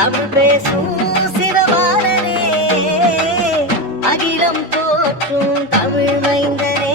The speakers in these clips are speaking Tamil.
தமிழ் பேசும் சிவபாலனே, அகிலம் போற்றும் தமிழ் மைந்தனே,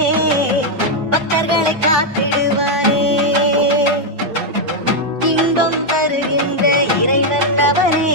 பக்தர்களை காத்திடுவாரே, இன்பம் தருகின்ற இறைவன் அவனே,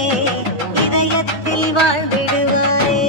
இதயத்தில் வாழ்ந்திடுவாரே.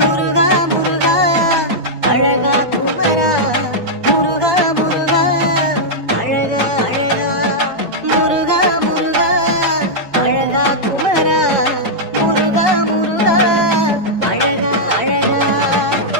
முருகா முருகா அழகா குமரா, முருகா முருகா அழகா அழகா, முருகா முருகா அழகா குமரா, முருகா முருகா அழகா அழகா,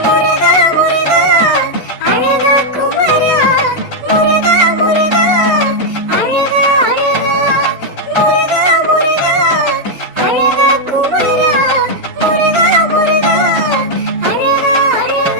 முருகா முருகா அழகா குமரா, முருகா முருகா அழகா அழகா, முருகா முருகா அழகா குமரா, முருகா முருகா அழகா அழகா.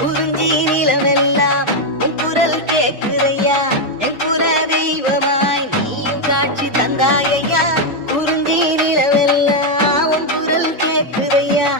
குறிஞ்சி நிலமெல்லாம் உன் குரல் கேட்குதையா, என் குல தெய்வமாய் நீயும் காட்சி தந்தாயையா. குறிஞ்சி நிலமெல்லாம் உன் குரல் கேட்குதையா,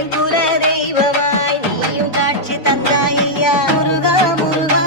என் குல தெய்வமாய் நீயும் காட்சி தந்தாயையா. முருகா முருகா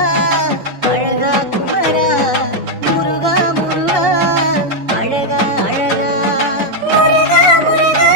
அழகா குமரா, முருகா முருகா அழகா அழகா, முருகா முருகா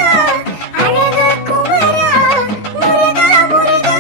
அழகா குமரா, முருகா முருகா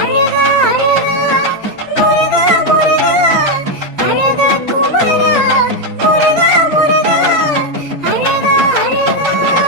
அழகா அழகா, முருகா முருகா அழகா குமரா, முருகா முருகா அழகா அழகா.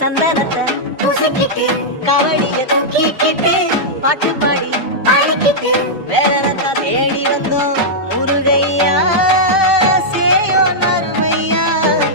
சந்தனத்தை பூசிக்கிட்டு காவடிய தூக்கிக்கிட்டு பாட்டு பாடி அழைக்கிட்டு வேறனத்தான் தேடி வந்தோம் முருகையா. சேயோன் அருமையா,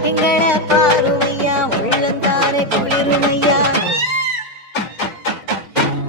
எங்களை பாருமையா, உள்ளந்தானே குளிருமையா.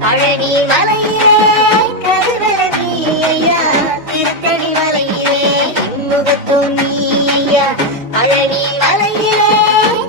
பழனி மலையிலே கதிரவ நீயா, திருத்தணி மலையிலே இன்முகத்தோன் நீயா. பழனி மலையிலே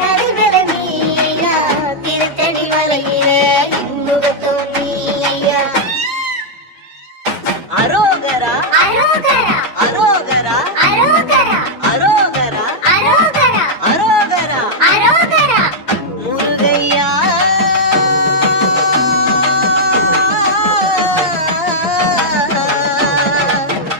கதிரவ நீயா, திருத்தணி மலையிலே இன்முகத்தோன் நீயா. அரோகரா அரோகரா அரோகரா அரோகரா அரோகரா அரோகரா அரோகரா அரோகரா முருகையா.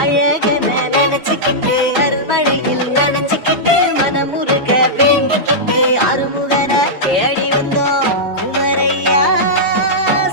அழகன நினைச்சுக்கிட்டு அருள்மழையில் நினைச்சுக்கிட்டு மனமுருக வேண்டிக்கிட்டு அருமுகன தேடி வந்தோம் குமரையா.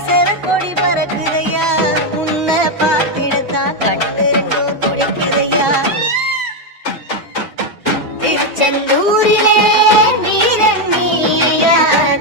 செரக்கொடி பறக்குதையா, உன்னை பார்த்திடத்தான் கண்டு ரெண்டும் துடிக்குதையா. திருச்செந்தூரிலே வீரன் நீயா,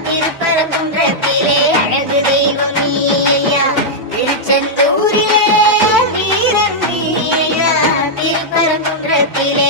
திருப்பரங்குன்றத்திலே அழகு தெய்வம் நீயா. திருச்செந்தூரிலே வீரன் நீயா, திருப்பரங்குன்றத்திலே